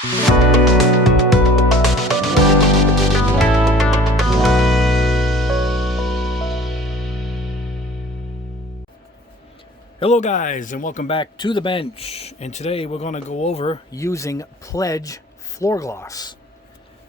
Hello guys, and welcome back to the bench. And today we're going to go over using Pledge floor gloss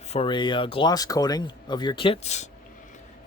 for a gloss coating of your kits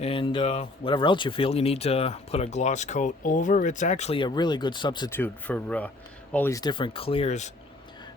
and whatever else you feel you need to put a gloss coat over. It's actually a really good substitute for all these different clears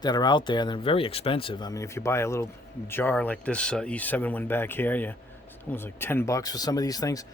that are out there. They're very expensive. I mean, if you buy a little jar like this E7 one back here, it's almost like $10 for some of these things.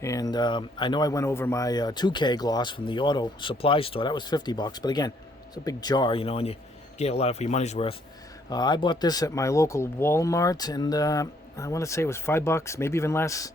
And I know I went over my 2K gloss from the auto supply store. That was $50. But again, it's a big jar, you know, and you get a lot for your money's worth. I bought this at my local Walmart, and I want to say it was $5, maybe even less.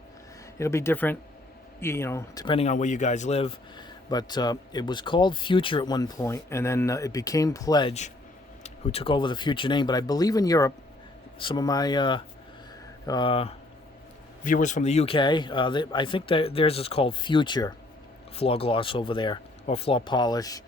It'll be different, you know, depending on where you guys live. But it was called Future at one point, and then it became Pledge, who took over the Future name. But I believe in Europe, some of my viewers from the UK, I think that theirs is called Future floor gloss over there, or floor polish.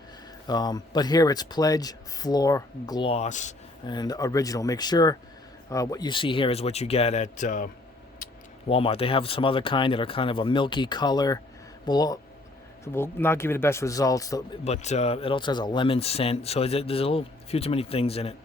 But here it's Pledge floor gloss and original. Make sure what you see here is what you get at Walmart. They have some other kind that are kind of a milky color. Will not give you the best results, but it also has a lemon scent. So there's a few too many things in it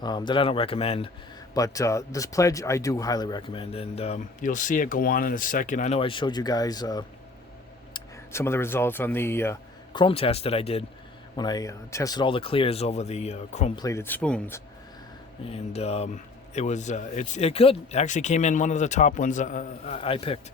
that I don't recommend. But this Pledge I do highly recommend, and you'll see it go on in a second. I know I showed you guys some of the results on the chrome test that I did when I tested all the clears over the chrome-plated spoons, and it could actually came in one of the top ones I picked.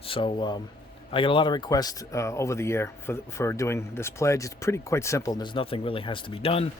So I get a lot of requests over the year for doing this Pledge. It's quite simple. There's nothing really has to be done.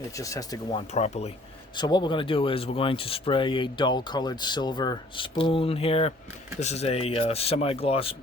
It just has to go on properly. So what we're going to do is we're going to spray a dull colored silver spoon here. This is a semi-gloss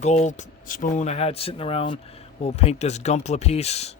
gold spoon I had sitting around. We'll paint this Gumpler piece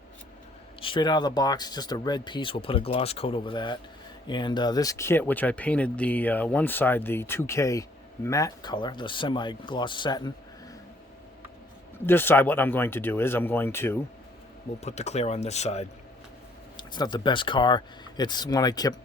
straight out of the box, just a red piece. We'll put a gloss coat over that. And this kit, which I painted the one side, the 2K matte color, the semi-gloss satin. This side, what I'm going to do is we'll put the clear on this side. It's not the best car. It's one I kept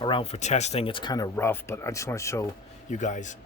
around for testing. It's kind of rough, but I just want to show you guys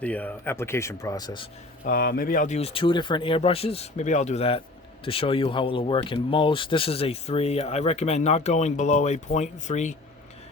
the application process. Maybe I'll use 2 different airbrushes. Maybe I'll do that to show you how it'll work in most. This is a 3. I recommend not going below a 0.3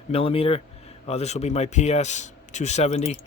millimeter. This will be my PS 270.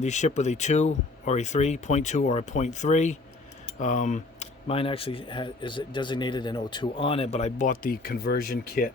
These ship with a 2 or a 3, 0.2 or a 0.3. Mine actually is designated an 02 on it, but I bought the conversion kit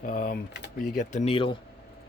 where you get the needle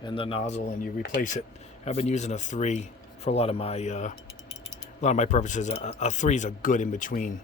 and the nozzle and you replace it. I've been using a 3 for a lot of my purposes. A 3 is a good in between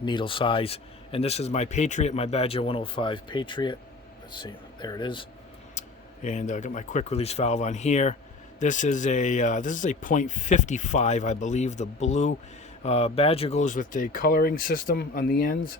needle size. And this is my Patriot, my Badger 105 Patriot. Let's see, there it is. And I got my quick release valve on here. This is a 0.55, I believe, the blue. Badger goes with the coloring system on the ends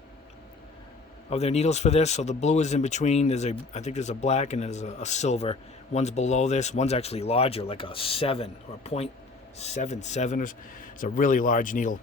of their needles for this. So the blue is in between. I think there's a black and there's a silver. One's below this. One's actually larger, like a 7 or 0.77. It's a really large needle.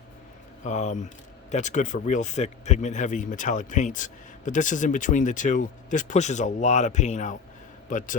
That's good for real thick, pigment-heavy metallic paints. But this is in between the two. This pushes a lot of paint out. But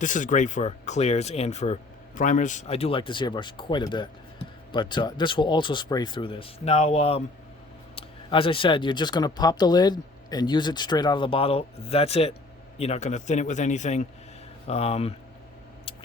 this is great for clears and for primers. I do like this airbrush quite a bit. But this will also spray through this. Now, as I said, you're just going to pop the lid and use it straight out of the bottle. That's it. You're not going to thin it with anything.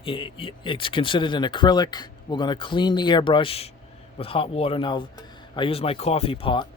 It's considered an acrylic. We're going to clean the airbrush with hot water. Now, I use my coffee pot,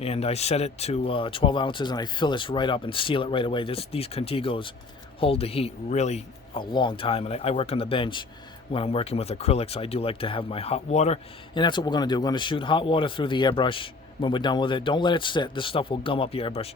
and I set it to 12 ounces, and I fill this right up and seal it right away. These Contigos hold the heat really a long time, and I work on the bench. When I'm working with acrylics, I do like to have my hot water, and that's what we're going to do. We're going to shoot hot water through the airbrush when we're done with it. Don't let it sit. This stuff will gum up your airbrush.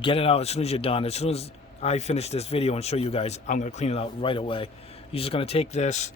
Get it out as soon as you're done. As soon as I finish this video and show you guys, I'm going to clean it out right away. You're just going to take this,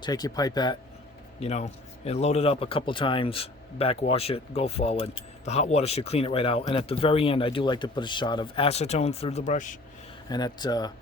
take your pipette, and load it up a couple times, backwash it, go forward. The hot water should clean it right out. And at the very end, I do like to put a shot of acetone through the brush, and that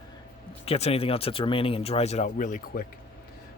gets anything else that's remaining and dries it out really quick.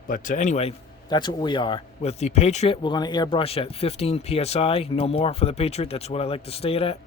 But anyway, that's what we are. With the Patriot, we're going to airbrush at 15 psi, no more for the Patriot. That's what I like to stay at.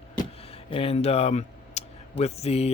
And with the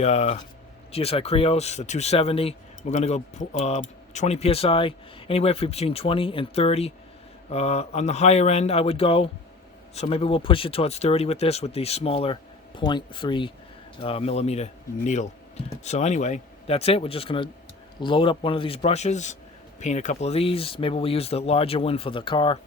GSI Krios, the 270. We're going to go 20 psi, anywhere between 20 and 30. On the higher end, I would go. So maybe we'll push it towards 30 with this, with the smaller 0.3 millimeter needle. So anyway, that's it. We're just going to load up one of these brushes, paint a couple of these. Maybe we'll use the larger one for the car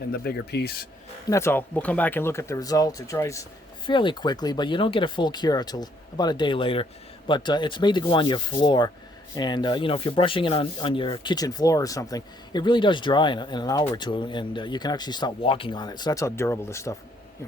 and the bigger piece. And that's all. We'll come back and look at the results. It dries fairly quickly, but you don't get a full cure until about a day later. But it's made to go on your floor. And, you know, if you're brushing it on your kitchen floor or something, it really does dry in an hour or two, and you can actually start walking on it. So that's how durable this stuff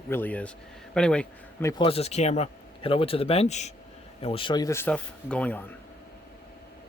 really is. But anyway, let me pause this camera, head over to the bench, and we'll show you this stuff going on.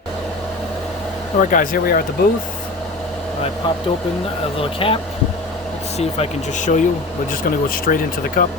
Alright guys, here we are at the booth. I popped open a little cap. Let's see if I can just show you. We're just going to go straight into the cup.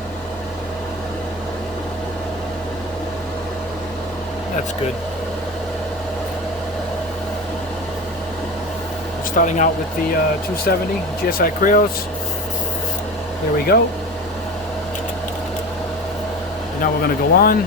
That's good. Starting out with the 270 GSI Krios. There we go. And now we're going to go on.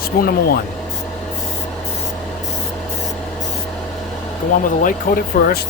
Spoon number 1. Go on with a light coat at first.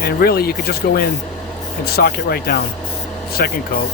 And really, you could just go in and sock it right down. Second coat.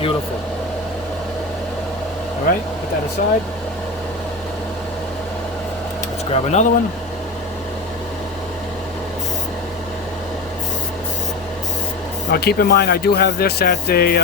Beautiful. All right, put that aside. Let's grab another one. Now keep in mind, I do have this at a,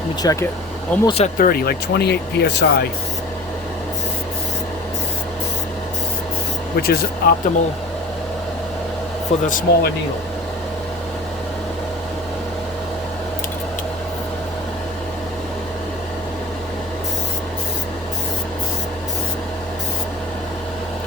let me check it, almost at 30, like 28 psi, which is optimal for the smaller needle.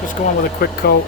Just go on with a quick coat.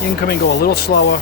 You can come and go a little slower.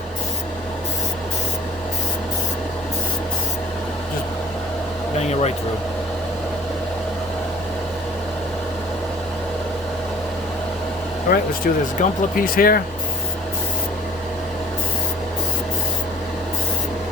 Just bang it right through. Alright, let's do this Gumpler piece here.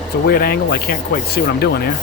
It's a weird angle. I can't quite see what I'm doing here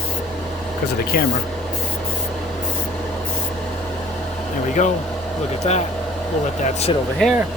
because of the camera. There we go. Look at that. We'll let that sit over here.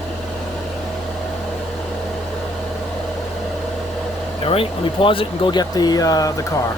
Alright, let me pause it and go get the car.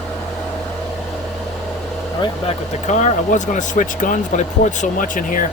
Alright, I'm back with the car. I was going to switch guns, but I poured so much in here.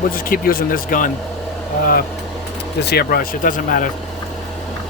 We'll just keep using this gun. This airbrush. It doesn't matter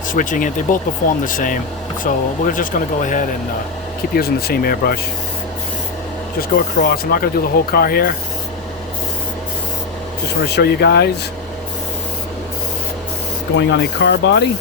switching it. They both perform the same. So we're just going to go ahead and keep using the same airbrush. Just go across. I'm not going to do the whole car here. Just want to show you guys going on a car body.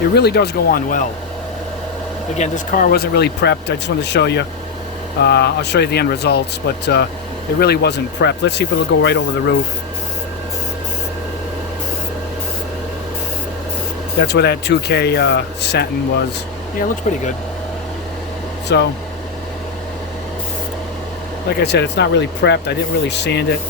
It really does go on well. Again, this car wasn't really prepped. I just wanted to show you. I'll show you the end results, but it really wasn't prepped. Let's see if it'll go right over the roof. That's where that 2K satin was. Yeah, it looks pretty good. So, like I said, it's not really prepped. I didn't really sand it.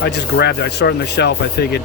I just grabbed it. I saw it on the shelf. I figured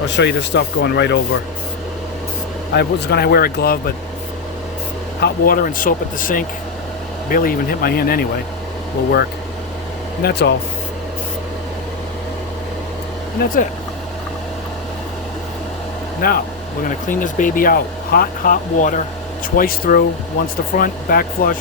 I'll show you the stuff going right over. I was going to wear a glove, but hot water and soap at the sink, barely even hit my hand anyway, will work. And that's all. And that's it. Now, we're going to clean this baby out. Hot water, twice through, once the front, back flush,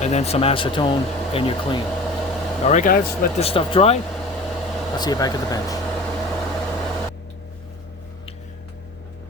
and then some acetone, and you're clean. Alright guys, let this stuff dry. I'll see you back at the bench.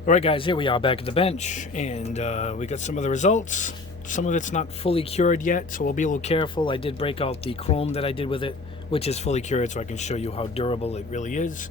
Alright guys, here we are back at the bench, and we got some of the results. Some of it's not fully cured yet, so we'll be a little careful. I did break out the chrome that I did with it, which is fully cured, so I can show you how durable it really is.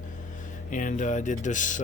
And I did this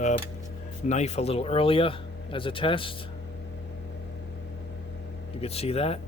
knife a little earlier as a test. You can see that.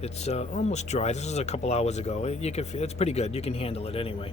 It's almost dry. This is a couple hours ago. It's pretty good. You can handle it anyway.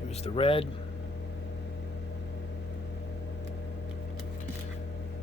Here's the red.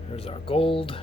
Here's our gold.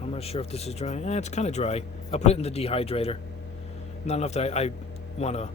I'm not sure if this is dry. It's kind of dry. I'll put it in the dehydrator. Not enough that I want to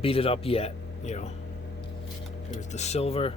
beat it up yet, you know. Here's the silver.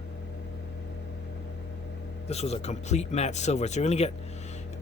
This was a complete matte silver. So you're going to get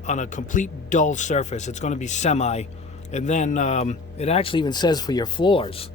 on a complete dull surface. It's going to be semi. And then it actually even says for your floors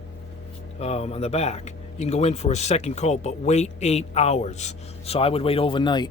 on the back, you can go in for a second coat, but wait 8 hours. So I would wait overnight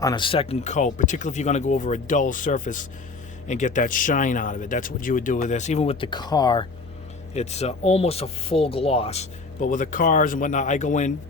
on a second coat, particularly if you're going to go over a dull surface and get that shine out of it. That's what you would do with this. Even with the car, it's almost a full gloss. But with the cars and whatnot, I go in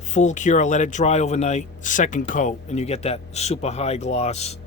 full cure, let it dry overnight, second coat, and you get that super high gloss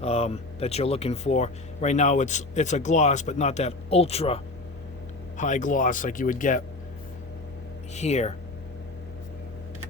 that you're looking for. Right now it's a gloss, but not that ultra high gloss like you would get here.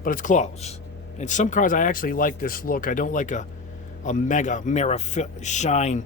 But it's close. And some cars I actually like this look. I don't like a mega mirror shine.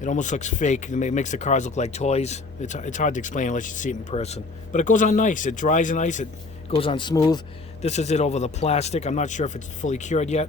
It almost looks fake. It makes the cars look like toys. It's hard to explain unless you see it in person. But it goes on nice. It dries nice. It goes on smooth. This is it over the plastic. I'm not sure if it's fully cured yet,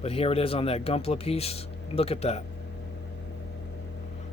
but here it is on that Gumpler piece. Look at that.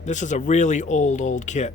This is a really old kit,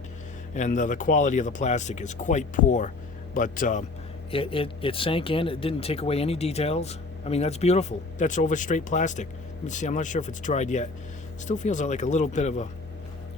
and the quality of the plastic is quite poor. But it sank in. It didn't take away any details. I mean, that's beautiful. That's over straight plastic. Let me see. I'm not sure if it's dried yet. Still feels like a little bit of a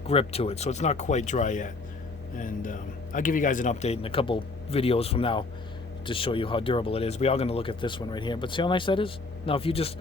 grip to it, so it's not quite dry yet. And I'll give you guys an update in a couple videos from now to show you how durable it is. We are going to look at this one right here, but see how nice that is? Now, if you just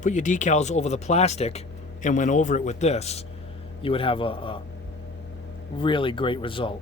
put your decals over the plastic and went over it with this, you would have a really great result.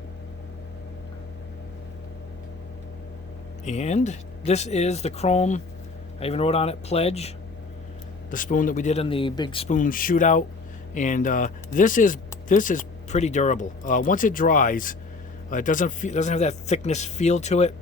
And this is the chrome, I even wrote on it, Pledge, the spoon that we did in the big spoon shootout. And this is pretty durable. Once it dries, it doesn't have that thickness feel to it.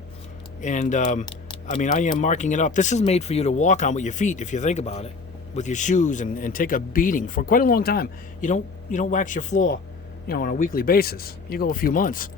And I mean, I am marking it up. This is made for you to walk on with your feet, if you think about it, with your shoes, and take a beating for quite a long time. You don't wax your floor, on a weekly basis. You go a few months,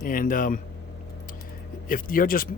and if you're just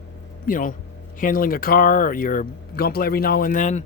handling a car, or you're Gumpler every now and then,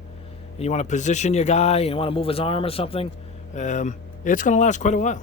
and you want to position your guy, and you want to move his arm or something, it's going to last quite a while.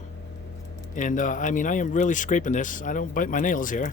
And I mean, I am really scraping this. I don't bite my nails here,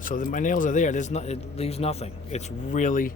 so my nails are there. It leaves nothing. It's really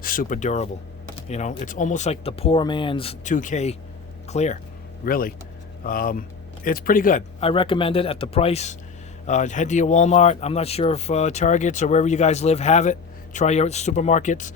super durable. It's almost like the poor man's 2K clear. Really, it's pretty good. I recommend it at the price. Head to your Walmart. I'm not sure if Targets or wherever you guys live have it. Try your supermarkets.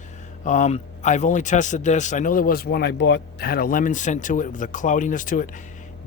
I've only tested this. I know there was one I bought, had a lemon scent to it with a cloudiness to it.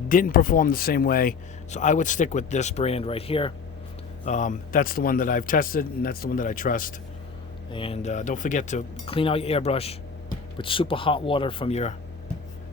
Didn't perform the same way, so I would stick with this brand right here. That's the one that I've tested, and that's the one that I trust. And don't forget to clean out your airbrush with super hot water from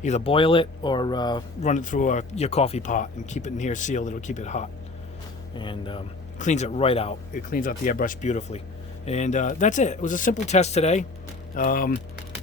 either boil it or run it through your coffee pot and keep it in here sealed. It'll keep it hot, and cleans it right out. It cleans out the airbrush beautifully. And that's it. It was a simple test today.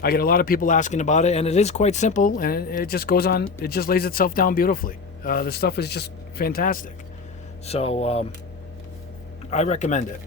I get a lot of people asking about it, and it is quite simple, and it just goes on. It just lays itself down beautifully. The stuff is just fantastic. So I recommend it.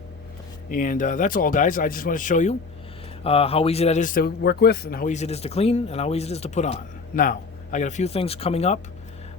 And that's all, guys. I just want to show you how easy that is to work with, and how easy it is to clean, and how easy it is to put on. Now, I got a few things coming up.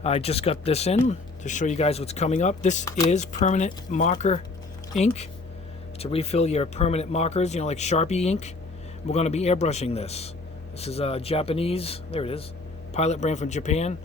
I just got this in to show you guys what's coming up. This is permanent marker ink to refill your permanent markers, like Sharpie ink. We're going to be airbrushing this. This is a Japanese, there it is, Pilot brand from Japan.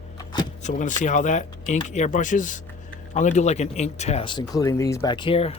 So we're going to see how that ink airbrushes. I'm going to do like an ink test, including these back here,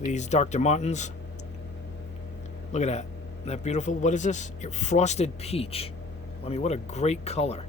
these Dr. Martens. Look at that. Isn't that beautiful? What is this? Frosted peach. I mean, what a great color.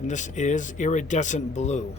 And this is iridescent blue.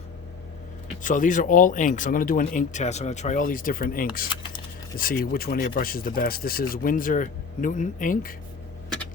So these are all inks. I'm going to do an ink test. I'm going to try all these different inks to see which one airbrushes the best. This is Winsor Newton ink.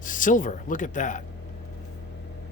Silver. Look at that.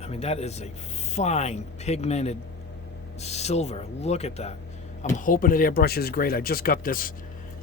I mean, that is a fine pigmented silver. Look at that. I'm hoping it airbrushes great. I just got this,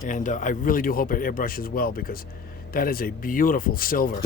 and I really do hope it airbrushes well, because that is a beautiful silver.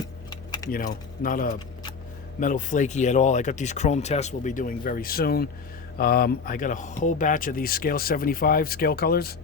Not a metal flaky at all. I got these chrome tests we'll be doing very soon. I got a whole batch of these Scale 75 scale colors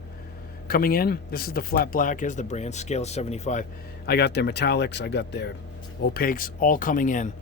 coming in. This is the flat black, is the brand Scale 75. I got their metallics, I got their opaques, all coming in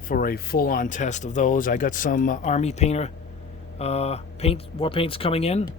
for a full-on test of those. I got some Army Painter war paints coming in.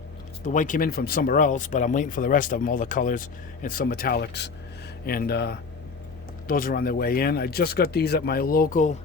The white came in from somewhere else, but I'm waiting for the rest of them, all the colors and some metallics. And those are on their way in. I just got these at my local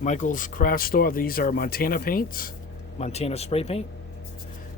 Michael's craft store. These are Montana paints, Montana spray paint.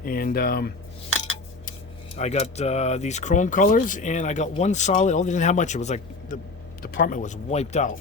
And I got these chrome colors, and I got one solid. Oh, they didn't have much. It was like the department was wiped out.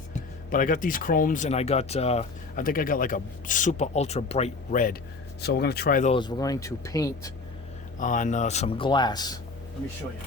But I got these chromes, and I got, I think I got like a super ultra bright red. So we're going to try those. We're going to paint on some glass. Let me show you.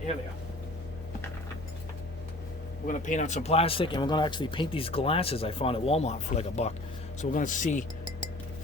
Here they are. We're going to paint on some plastic, and we're going to actually paint these glasses I found at Walmart for like $1. So we're going to see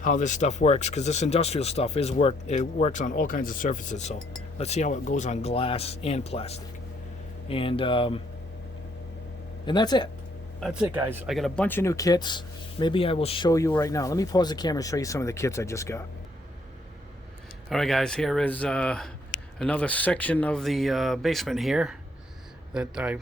how this stuff works, because this industrial stuff it works on all kinds of surfaces. So let's see how it goes on glass and plastic. And that's it. That's it, guys. I got a bunch of new kits. Maybe I will show you right now. Let me pause the camera and show you some of the kits I just got. All right, guys. Here is another section of the basement here that I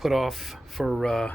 put off for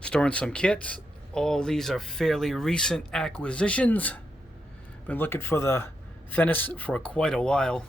storing some kits. All these are fairly recent acquisitions. Been looking for the Fennis for quite a while.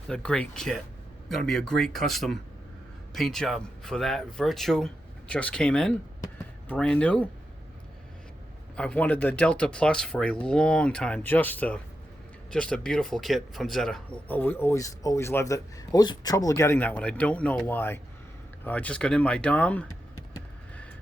It's a great kit. Gonna be a great custom paint job for that. Virtue just came in, brand new. I've wanted the Delta Plus for a long time. Just a beautiful kit from Zeta. Always loved it. Always trouble getting that one. I don't know why. I just got in my Dom.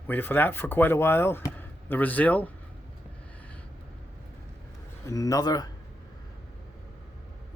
Waited for that for quite a while. The Brazil. Another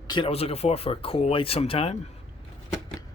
kit I was looking for quite some time.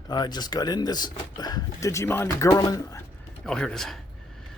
I just got in this Digimon Gurman. Oh, here it is.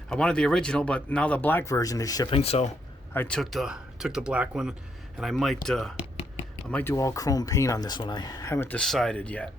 I wanted the original, but now the black version is shipping, so I took the black one, and I might do all chrome paint on this one. I haven't decided yet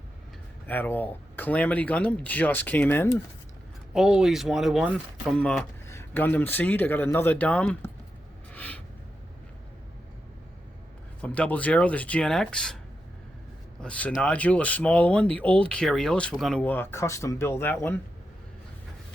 at all. Calamity Gundam just came in. Always wanted one from Gundam Seed. I got another Dom from 00, this GNX. A Sinaju, a smaller one. The old Kyrios. We're going to custom build that one.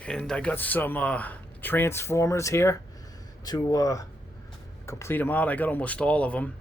And I got some Transformers here to complete them out. I got almost all of them.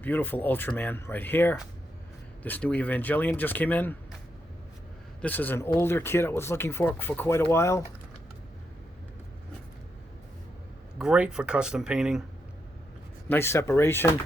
Beautiful Ultraman right here. This new Evangelion just came in. This is an older kit I was looking for quite a while. Great for custom painting. Nice separation.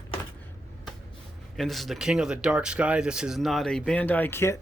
And this is the King of the Dark Sky. This is not a Bandai kit,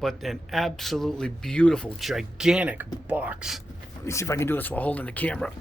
but an absolutely beautiful, gigantic box. Let me see if I can do this while holding the camera.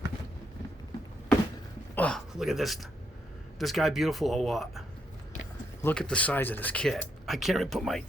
Oh, look at this. This guy beautiful or what? Look at the size of this kit. I can't even put my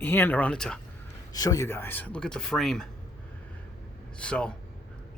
hand around it to show you guys. Look at the frame. So,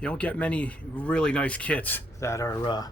you don't get many really nice kits that are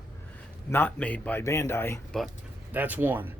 not made by Bandai, but that's one.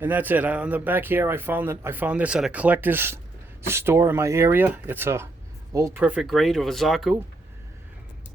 And that's it. On the back here, I found this at a collector's store in my area. It's a old Perfect Grade of a Zaku.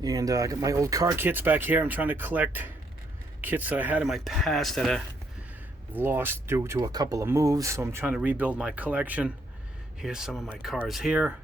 And I got my old car kits back here. I'm trying to collect kits that I had in my past that I lost due to a couple of moves. So I'm trying to rebuild my collection. Here's some of my cars here.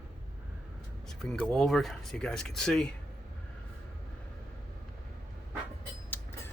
See if we can go over so you guys can see. A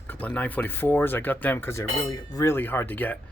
couple of 944s. I got them because they're really hard to get.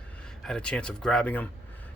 Had a chance of grabbing them.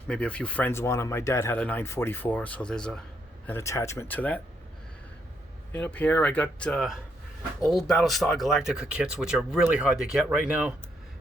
Maybe a few friends want them. My dad had a 944, so there's an attachment to that. And up here I got old Battlestar Galactica kits, which are really hard to get right now.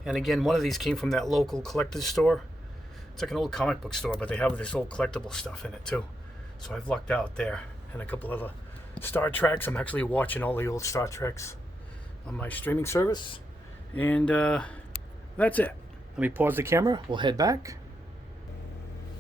And again, one of these came from that local collector's store. It's like an old comic book store, but they have this old collectible stuff in it too. So I've lucked out there. And a couple of Star Treks. I'm actually watching all the old Star Treks on my streaming service. And that's it. Let me pause the camera. We'll head back.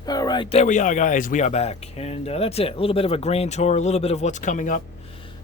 All right, there we are, guys. We are back. And that's it. A little bit of a grand tour, a little bit of what's coming up.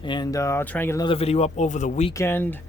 And I'll try and get another video up over the weekend.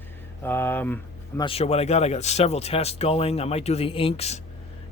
I'm not sure what I got. I got several tests going. I might do the inks.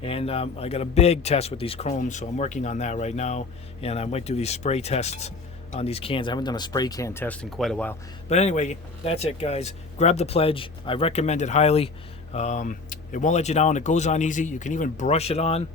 And I got a big test with these chromes, so I'm working on that right now. And I might do these spray tests on these cans. I haven't done a spray can test in quite a while. But anyway, that's it, guys. Grab the pledge. I recommend it highly. It won't let you down. It goes on easy. You can even brush it on,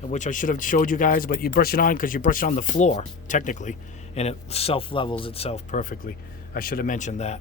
which I should have showed you guys, but you brush it on because you brush it on the floor, technically, and it self-levels itself perfectly. I should have mentioned that.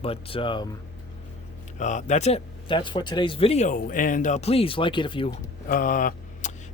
But that's it. that's for today's video. And please like it if you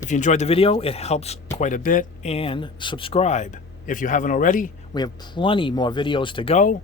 enjoyed the video. It helps quite a bit. And subscribe if you haven't already. We have plenty more videos to go.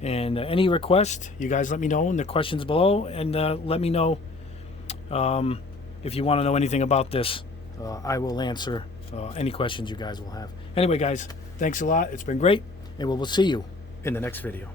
And any request, you guys let me know in the questions below. And let me know if you want to know anything about this. I will answer any questions you guys will have. Anyway, guys, thanks a lot. It's been great. And we'll see you in the next video.